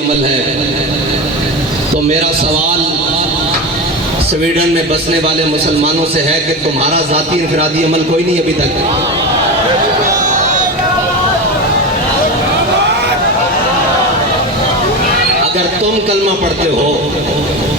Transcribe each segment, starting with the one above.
عمل ہے تو میرا سوال سویڈن میں بسنے والے مسلمانوں سے ہے کہ تمہارا ذاتی انفرادی عمل کوئی نہیں ابھی تک؟ اگر تم کلمہ پڑھتے ہو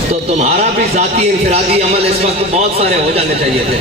تو تمہارا بھی ذاتی انفرادی عمل اس وقت بہت سارے ہو جانے چاہیے تھے.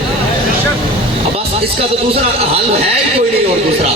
بس اس کا تو دوسرا حل ہے ہی کوئی نہیں. اور دوسرا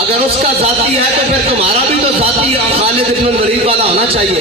اگر اس کا ذاتی ہے تو پھر تمہارا بھی تو ذاتی خالد بن الولید والا ہونا چاہیے.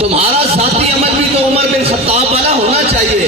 تمہارا ذاتی عمل بھی تو عمر بن خطاب والا ہونا چاہیے.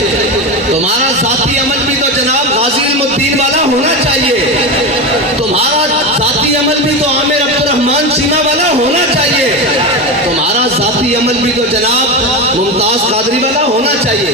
تمہارا ذاتی عمل بھی تو جناب غازی علم الدین والا ہونا چاہیے. تمہارا ذاتی عمل بھی تو عامر عبد الرحمن چیمہ والا ہونا چاہیے. تمہارا ذاتی عمل بھی تو جناب ممتاز قادری والا ہونا چاہیے.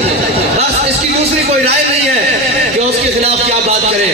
بس اس کی دوسری کوئی رائے نہیں ہے کہ اس کے خلاف کیا بات کریں.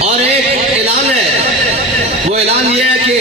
اور ایک اعلان ہے, وہ اعلان یہ ہے کہ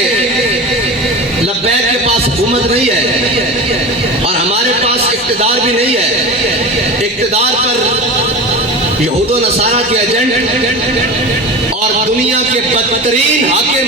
لبیک کے پاس حکومت نہیں ہے اور ہمارے پاس اقتدار بھی نہیں ہے. اقتدار پر یہود و نصارہ کے ایجنٹ اور دنیا کے بدترین حاکم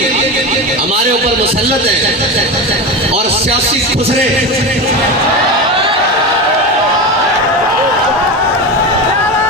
ہمارے اوپر مسلط ہیں اور سیاسی خسرے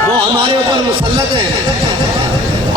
وہ ہمارے اوپر مسلط ہیں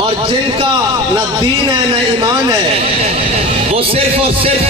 اور جن کا نہ دین ہے نہ ایمان ہے, وہ صرف اور صرف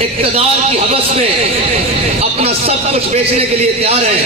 اقتدار کی حوث میں اپنا سب کچھ بیچنے کے لیے تیار ہیں.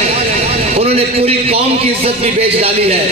انہوں نے پوری قوم کی عزت بھی بیچ ڈالی ہے.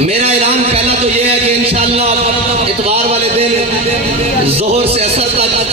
میرا اعلان پہلا تو یہ ہے کہ انشاءاللہ اتوار والے دن ظہر سے عصر تک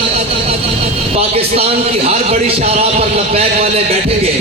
پاکستان کی ہر بڑی شاہراہ پر لبیک والے بیٹھیں گے.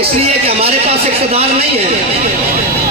اس لیے کہ ہمارے پاس اقتدار نہیں ہے.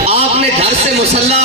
آپ نے گھر سے مسلح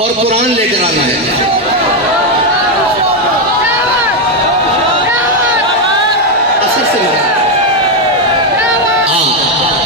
اور قرآن لے کر آنا ہے.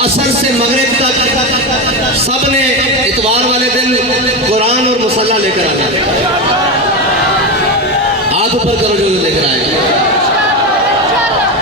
عصر سے مغرب تک سب نے اتوار والے دن قرآن اور مسلح لے کر آنا ہے. ہاتھ اوپر کرو جو لے کر آئے.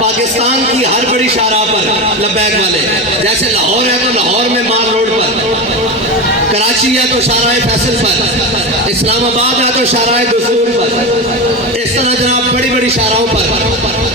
پاکستان کی ہر بڑی شاہراہ پر لبیک والے, جیسے لاہور ہے تو لاہور میں مال روڈ پر, کراچی ہے تو شاہراہ فیصل پر, اسلام آباد ہے تو شاہراہ دستور پر, اس طرح جناب بڑی بڑی شاہراہوں پر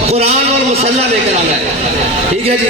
قرآن اور مسلح لے کر آنا ہے. ٹھیک ہے جی,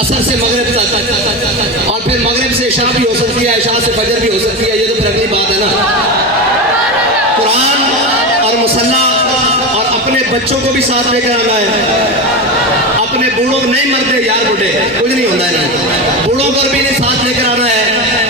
عصر سے مغرب تک, اور پھر مغرب سے عشاء بھی ہو سکتی ہے, عشاء سے فجر بھی ہو سکتی ہے. یہ تو پھر اگلی بات ہے نا. قرآن اور مسلح اور اپنے بچوں کو بھی ساتھ لے کر آنا ہے. اپنے بوڑھوں کو نہیں مرتے یار, بوڑھے کچھ نہیں ہوتا ہے نا. بوڑھوں کو بھی نہیں ساتھ لے کر آنا ہے,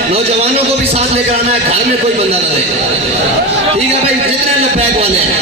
نوجوانوں کو بھی ساتھ لے کر آنا ہے. گھر میں کوئی بندہ نہ رہے. ٹھیک ہے بھائی, جتنے لبیک والے ہیں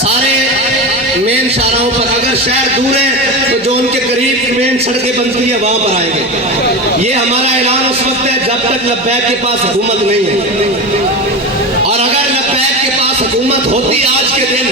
سارے مین شاہراہوں پر, اگر شہر دور ہیں تو جو ان کے قریب مین سڑکیں بنتی ہیں وہاں پر آئیں گے. یہ ہمارا اعلان اس وقت ہے جب تک لبیک کے پاس حکومت نہیں ہے. اور اگر لبیک کے پاس حکومت ہوتی آج کے دن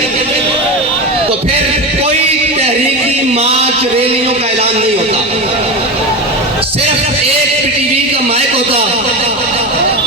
تو پھر کوئی تحریکی مارچ ریلیوں کا اعلان نہیں ہوتا. صرف ایک پی ٹی وی کا مائک ہوتا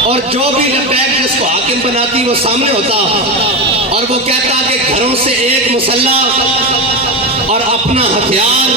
اور جو بھی لبیک جس کو حاکم بناتی وہ سامنے ہوتا اور وہ کہتا کہ گھروں سے ایک مسلح اور اپنا ہتھیار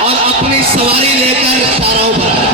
اور اپنی سواری لے کر شاہراہوں پر آئے.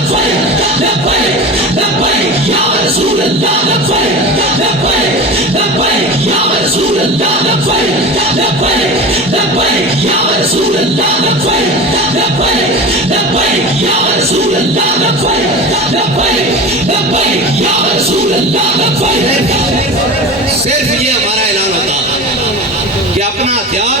صرف یہ ہمارا اعلان ہوتا کہ اپنا ہتھیار,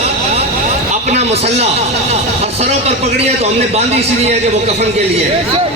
اپنا مسلح, اور سروں پر پگڑیاں تو ہم نے باندھی اسی لیے ہے کہ وہ کفن کے لیے.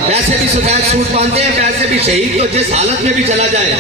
ویسے بھی سفید سوٹ باندھتے ہیں, ویسے بھی شہید تو جس حالت میں بھی چلا جائے.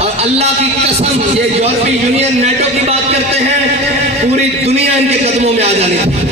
اور اللہ کی قسم, یہ یورپی یونین نیٹو کی بات کرتے ہیں, پوری دنیا ان کے قدموں میں آ جانی تھی.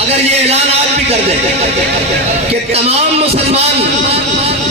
اگر یہ اعلان آج بھی کر دیں کہ تمام مسلمان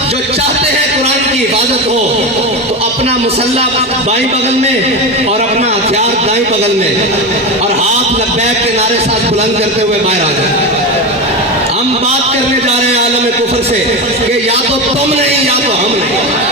جو چاہتے ہیں قرآن کی حفاظت ہو تو اپنا مسلح بائیں بغل میں اور اپنا ہتھیار دائیں بغل میں اور ہاتھ لبیک کے نعرے ساتھ بلند کرتے ہوئے باہر آ جائیں. ہم بات کرنے جا رہے ہیں عالم کفر سے کہ یا تو تم نہیں یا تو ہم نہیں.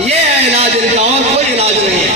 یہ ہے علاج ان کا، اور کوئی علاج نہیں ہے.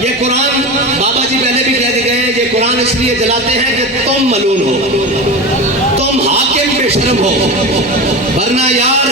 یہ قرآن بابا جی پہلے بھی کہہ کے گئے ہیں، یہ قرآن اس لیے جلاتے ہیں کہ تم ملون ہو، تم حاکم بے شرم ہو. ورنہ یار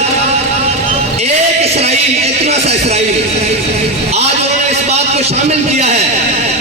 ایک اسرائیل، اتنا سا اسرائیل آج انہوں نے اس بات کو شامل کیا ہے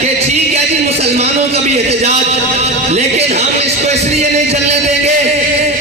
کہ ٹھیک ہے جی مسلمانوں کا بھی احتجاج، لیکن ہم اس کو اس لیے نہیں چلنے دیں گے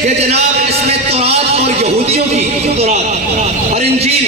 کہ جناب اس میں تورات اور یہودیوں کی تورات اور انجیل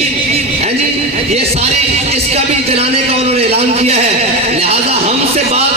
ہے جی، یہ ساری اس کا بھی جلانے کا انہوں نے اعلان کیا ہے. لہذا ہم سے بات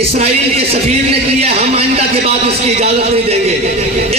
اسرائیل کے سفیر نے کی ہے، ہم آئندہ کے بعد اس کی اجازت نہیں دیں گے.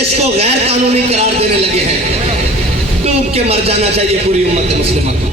اس کو غیر قانونی قرار دینے لگے ہیں. ڈوب کے مر جانا چاہیے پوری امت مسلمہ کو،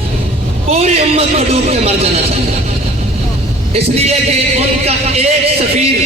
پوری امت کو ڈوب کے مر جانا چاہیے، اس لیے کہ ان کا ایک سفیر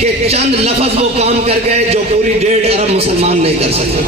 کے چند لفظ وہ کام کر گئے جو پوری 1.5 ارب مسلمان نہیں کر سکتے.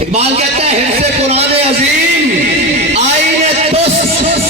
اقبال کہتا ہے حفظ قرآن عظیم آئین تس،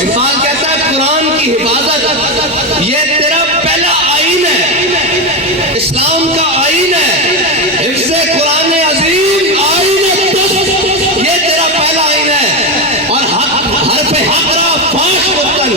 اقبال کہتا ہے قرآن کی حفاظت یہ تیرا پہلا آئین ہے، اسلام کا آئین ہے. حفظ قرآن عظیم آئین تس یہ تیرا پہلا آئین ہے. اور حرف حق را فاش کتن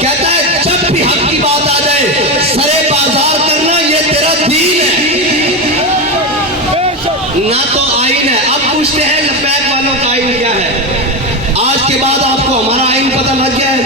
کہتا ہے جب بھی حق کی بات آ جائے سرے بازار کرنا یہ تیرا دین ہے، نہ تو آئین ہے. اب پوچھتے ہیں لبیک والوں کا آئین کیا ہے؟ آج کے بعد آپ کو ہمارا آئین پتہ لگ گیا ہے.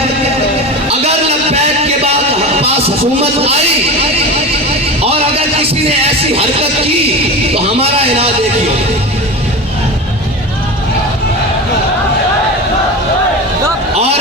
اگر لبیک کے بعد پاس حکومت آئی اور اگر کسی نے ایسی حرکت کی تو ہمارا علاج ایک ہی ہوگا. اور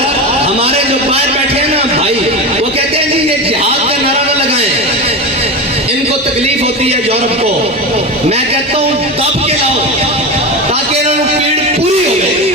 ہمارے جو باہر بیٹھے ہیں نا بھائی، وہ کہتے ہیں جی یہ جہاد کا نعرہ نہ لگائیں، ان کو تکلیف ہوتی ہے یورپ کو. میں کہتا ہوں دب کے لاؤ تاکہ انہوں نے پیڑ پوری ہو گئی.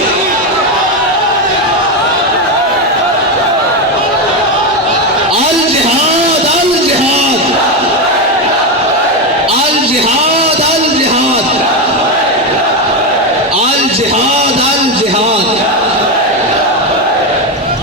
الجہاد الجہاد الجہاد الجہاد الجہاد الجہاد.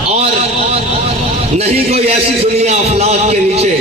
اور نہیں کوئی ایسی دنیا افلاک کے نیچے،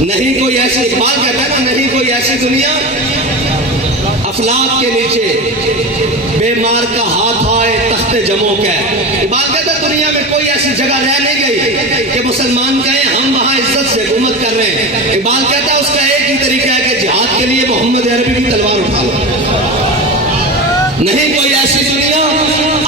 نہیں کوئی ایسی، اقبال کہتا ہے نا نہیں کوئی ایسی دنیا افلاک کے نیچے بے مار کا ہاتھ آئے تخت جموں کا. اقبال کہتا ہے دنیا میں کوئی ایسی جگہ رہ نہیں گئی کہ مسلمان کہیں ہم وہاں عزت سے حکومت کر رہے ہیں. اقبال کہتا ہے اس کا ایک ہی طریقہ ہے کہ جہاد کے لیے محمد عربی کی تلوار اٹھا لو. نہیں کوئی ایسی دنیا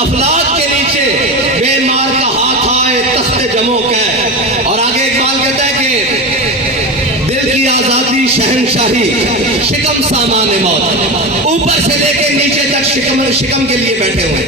افلاک کے نیچے بے مار کا ہاتھ آئے تخت جموں کا. اور آگے اقبال کہتا ہے کہ دل کی آزادی شہنشاہی شکم سامان موت، اوپر سے لے کے نیچے تک شکم کے لیے بیٹھے ہوئے.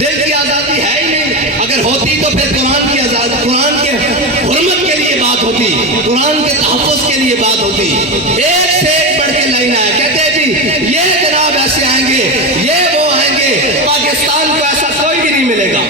دل کی آزادی ہے ہی نہیں، اگر ہوتی تو پھر قرآن کی آزادی، قرآن کے حرمت کے لیے بات ہوتی، قرآن کے تحفظ کے لیے بات ہوتی. ایک سے ایک بڑھ کے لائن آیا، کہتے ہیں جی یہ جناب ایسے آئیں گے، یہ وہ آئیں گے. پاکستان کو ایسا کوئی بھی نہیں ملے گا.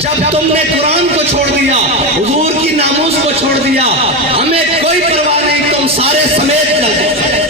جب تم نے قرآن کو چھوڑ دیا، حضور کی ناموس کو چھوڑ دیا، ہمیں کوئی پرواہ نہیں، تم سارے سمیت چل جائے،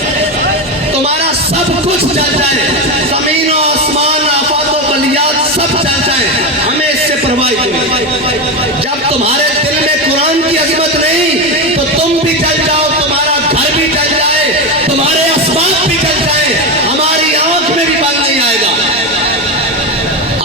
تمہارا سب کچھ چل جائے، زمین و آسمان آفات و بلیات سب چل جائیں، ہمیں اس سے پرواہ نہیں. جب تمہارے دل میں قرآن کی عظمت نہیں تو تم بھی چل جاؤ، تمہارا گھر بھی چل جائے، تمہارے اسباب بھی چل جائیں، ہماری آنکھ میں بھی بل نہیں آئے گا.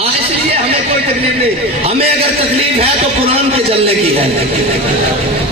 اس لیے ہمیں کوئی تکلیف نہیں. ہمیں اگر تکلیف ہے تو قرآن کے جلنے کی ہے،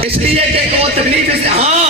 اس لیے کہ وہ تکلیف اس، ہاں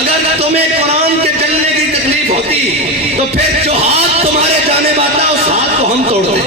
اگر تمہیں قرآن کے جلنے کی تکلیف ہوتی تو پھر جو ہاتھ تمہارے جانے باتا اس ہاتھ کو ہم توڑتے،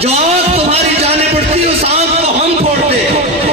جو آنکھ تمہاری جانے پڑتی اس آنکھ کو ہم پھوڑتے.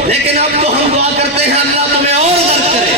لیکن اب تو ہم دعا کرتے ہیں اللہ تمہیں اور غرق کرے،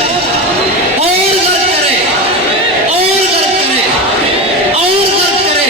اور غرق کرے، اور غرق کرے، اور غرق کرے.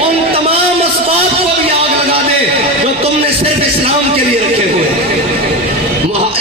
ان تمام اسباب کو بھی آگ لگا دے جو تم نے صرف اسلام کے لیے رکھے ہوئے،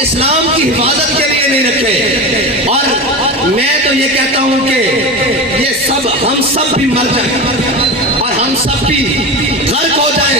اسلام کی حفاظت کے لیے نہیں رکھے. اور میں تو یہ کہتا ہوں کہ یہ سب ہم سب بھی مر جائیں اور ہم سب بھی غرق ہو جائیں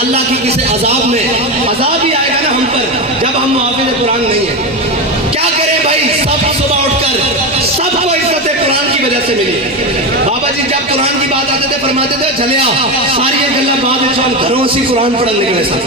اللہ کی کسی عذاب میں. عذاب ہی آئے گا نا ہم پر جب ہم محافظ قرآن نہیں ہیں. کیا کریں بھائی، سب صبح اٹھ کر سب کو عزت قرآن کی وجہ سے ملی. بابا جی جب قرآن کی بات آتے تھے فرماتے تھے جھلیا ساری گلا بعد گھروں سے قرآن پڑھنے کے ساتھ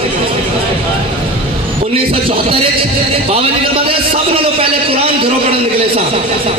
1974 بابا جی فرماتے ہیں سب نالوں پہلے قرآن گھروں پڑھن نکلے سا.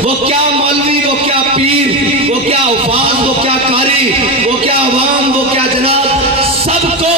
وہ کیا مولوی، وہ کیا پیر، وہ کیا حفاظ، وہ کیا قاری، وہ کیا عوام، وہ کیا جناب، سب کو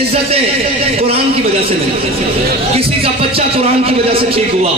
عزتیں قرآن کی وجہ سے ملی. کسی کا بچہ قرآن کی وجہ سے ٹھیک ہوا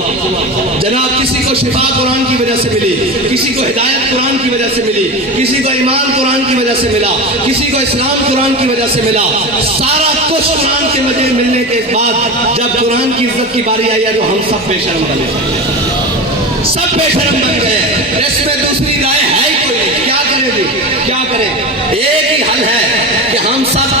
جناب، کسی کو شفا قرآن کی وجہ سے ملی، کسی کو ہدایت قرآن کی وجہ سے ملی، کسی کو ایمان قرآن کی وجہ سے ملا، کسی کو اسلام قرآن کی وجہ سے ملا. سارا کچھ قرآن کے وجہ ملنے کے بعد جب قرآن کی عزت کی باری آئی ہے تو ہم سب بے شرم بن گئے، سب بے شرم بن گئے. اس میں دوسری رائے ہے ہی کوئی نہیں. کیا کریں جی، کیا کریں؟ ایک ہی حل ہے کہ ہم سب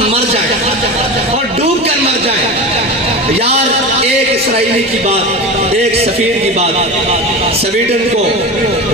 مر جائیں اور ڈوب کر مر جائیں. یار ایک اسرائیلی کی بات، ایک سفیر کی بات سویڈن کو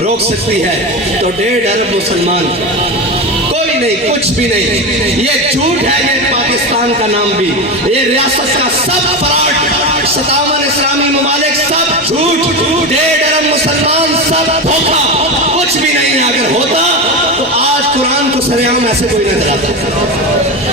روک سکتی ہے تو 1.5 ارب مسلمان کوئی نہیں، کچھ بھی نہیں. یہ جھوٹ ہے، یہ پاکستان کا نام بھی، یہ ریاست کا سب فراڈ، 57 اسلامی ممالک سب جھوٹ، 1.5 ارب مسلمان سب دھوکہ، کچھ بھی نہیں ہے. اگر ہوتا تو آج قرآن کو سرعام ایسے کوئی نہ جلاتا.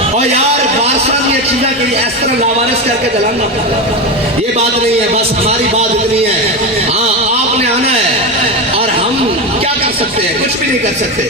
اور یار بادشاہ کی ایک چیزیں کہ اس طرح لاوارث کر کے جلانا یہ بات نہیں ہے. بس ہماری بات اتنی ہے، ہاں آپ نے آنا ہے اور ہم کیا کر سکتے ہیں؟ کچھ بھی نہیں کر سکتے.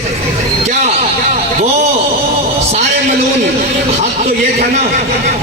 کیا وہ سارے ملون حق تو یہ تھا نا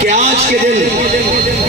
کہ آج کے دن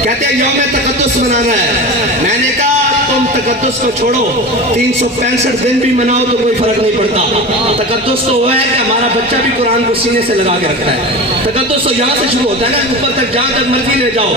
کہتے ہیں یوم تقدس منانا ہے. میں نے کہا تم تقدس کو چھوڑو، 365 دن بھی مناؤ تو کوئی فرق نہیں پڑتا. تقدس تو وہ ہے کہ ہمارا بچہ بھی قرآن کو سینے سے لگا کے رکھتا ہے. تقدس تو یہاں سے شروع ہوتا ہے نا، اوپر تک جہاں تک مرضی لے جاؤ.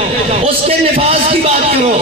اس کے نفاذ کی بات کرو.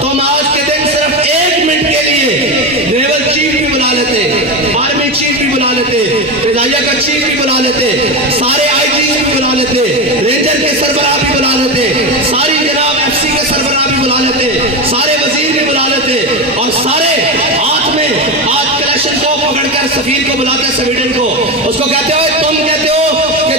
تم آج کے دن صرف 1 منٹ کے لیے نیول چیف بھی بلا لیتے، آرمی چیف بھی بلا لیتے، فضائیہ کا چیف بھی بلا لیتے، سارے آئی جی بھی بلا لیتے، رینجر کے سربراہ بھی بلا لیتے، ساری جناب ایف سی کے سربراہ بھی بلا لیتے، سارے وزیر بھی بلا لیتے، اور سارے ہاتھ میں آج کلیشن کو پکڑ کر سفیر کو بلاتے سویڈن کو. اس کو کہتے ہو، تم کہتے ہو کہ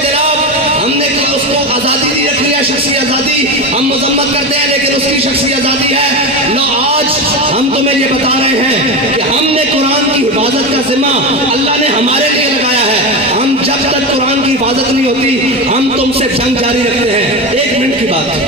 جناب ہم نے اس کو آزادی دی رکھ لیا، شخصی آزادی، ہم مذمت کرتے ہیں لیکن اس کی شخصی آزادی ہے. لو آج ہم تمہیں یہ بتا رہے ہیں کہ ہم نے قرآن کی حفاظت کا ذمہ اللہ نے ہمارے لیے لگایا ہے. ہم جب تک قرآن کی حفاظت نہیں ہوتی ہم تم سے جنگ جاری رکھتے ہیں. 1 منٹ کی بات تھی،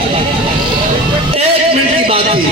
1 منٹ کی بات تھی،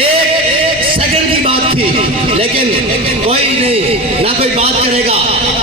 1 سیکنڈ کی بات تھی، لیکن کوئی نہیں، نہ کوئی بات کرے گا.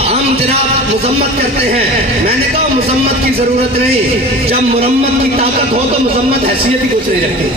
ہم جناب مذمت کرتے ہیں. میں نے کہا مذمت کی ضرورت نہیں. جب مرمت کی طاقت ہو تو مذمت حیثیت ہی کچھ نہیں رکھتی.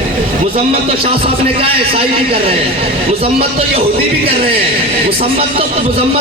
مذمت تو شاہ صاحب نے کہا عیسائی بھی کر رہے ہیں، مذمت تو یہودی بھی کر رہے ہیں، مذمت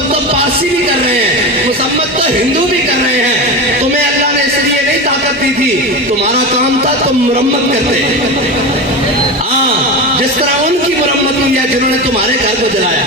تو پارسی بھی کر رہے ہیں، مذمت تو ہندو بھی کر رہے ہیں. تمہیں اللہ نے اس لیے نہیں طاقت دی تھی، تمہارا کام تھا تم مرمت کرتے. ہاں جس طرح ان کی مرمت ہوئی ہے جنہوں نے تمہارے گھر کو جلایا.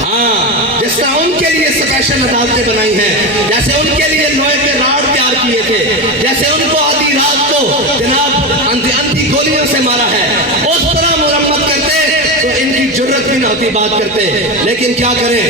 ہاں جس طرح ان کے لیے اسپیشل عدالتیں بنائی ہیں، جیسے ان کے لیے لوہے کے راڈ تیار کیے تھے، جیسے ان کو آدھی رات کو جناب اندھی گولیوں سے مارا ہے، اس طرح مرمت کرتے تو ان کی جرت بھی نہ ہوتی بات کرتے. لیکن کیا کریں،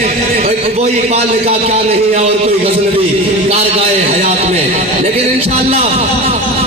وہی اقبال نے کہا کیا نہیں ہے اور کوئی غزنوی کارگاہ حیات میں. لیکن انشاءاللہ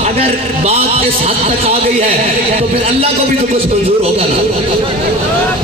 اگر بات اس حد تک آ گئی ہے تو پھر اللہ کو بھی تو کچھ منظور ہوگا نا،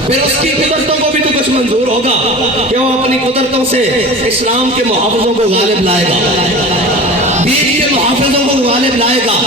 پھر اس کی قدرتوں کو بھی تو کچھ منظور ہوگا کہ وہ اپنی قدرتوں سے اسلام کے محافظوں کو غالب لائے گا، دین کے محافظوں کو غالب لائے گا،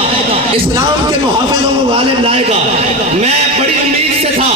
اسلام کے محافظوں کو غالب لائے گا. میں بڑی امید سے تھا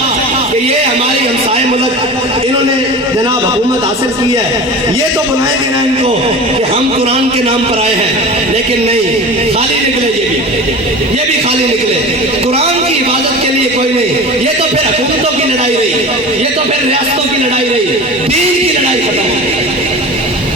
کہ یہ ہماری ہمسائے ملک انہوں نے جناب حکومت حاصل کی ہے، یہ تو بنائے گے نا ان کو کہ ہم قرآن کے نام پر آئے ہیں. لیکن نہیں، خالی نکلے یہ بھی خالی نکلے. قرآن کی حفاظت کے لیے کوئی نہیں. یہ تو پھر حکومتوں کی لڑائی رہی، یہ تو پھر ریاستوں کی لڑائی رہی. دین کی لڑائی ختم ہوئی.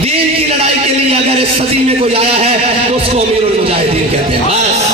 دین کی لڑائی کے لیے اگر اس صدی میں کوئی آیا ہے تو اس کو امیر المجاہدین کہتے ہیں. بس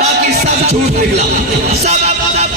باقی سب جھوٹ نکلا، سب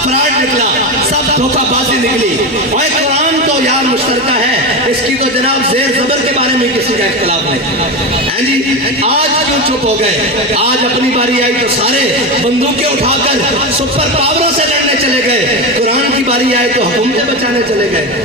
فراڈ نکلا، سب دھوکہ بازی نکلی. اور قرآن تو یار مشترکہ ہے، اس کی تو جناب زیر زبر کے بارے میں کسی کا اختلاف نہیں. ہیں جی آج کیوں چپ ہو گئے؟ آج اپنی باری آئی تو سارے بندوقیں اٹھا کر سپر پاوروں سے لڑنے چلے گئے، قرآن کی باری آئی تو حکومتیں بچانے چلے گئے.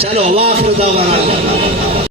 چلو واخر دعوانا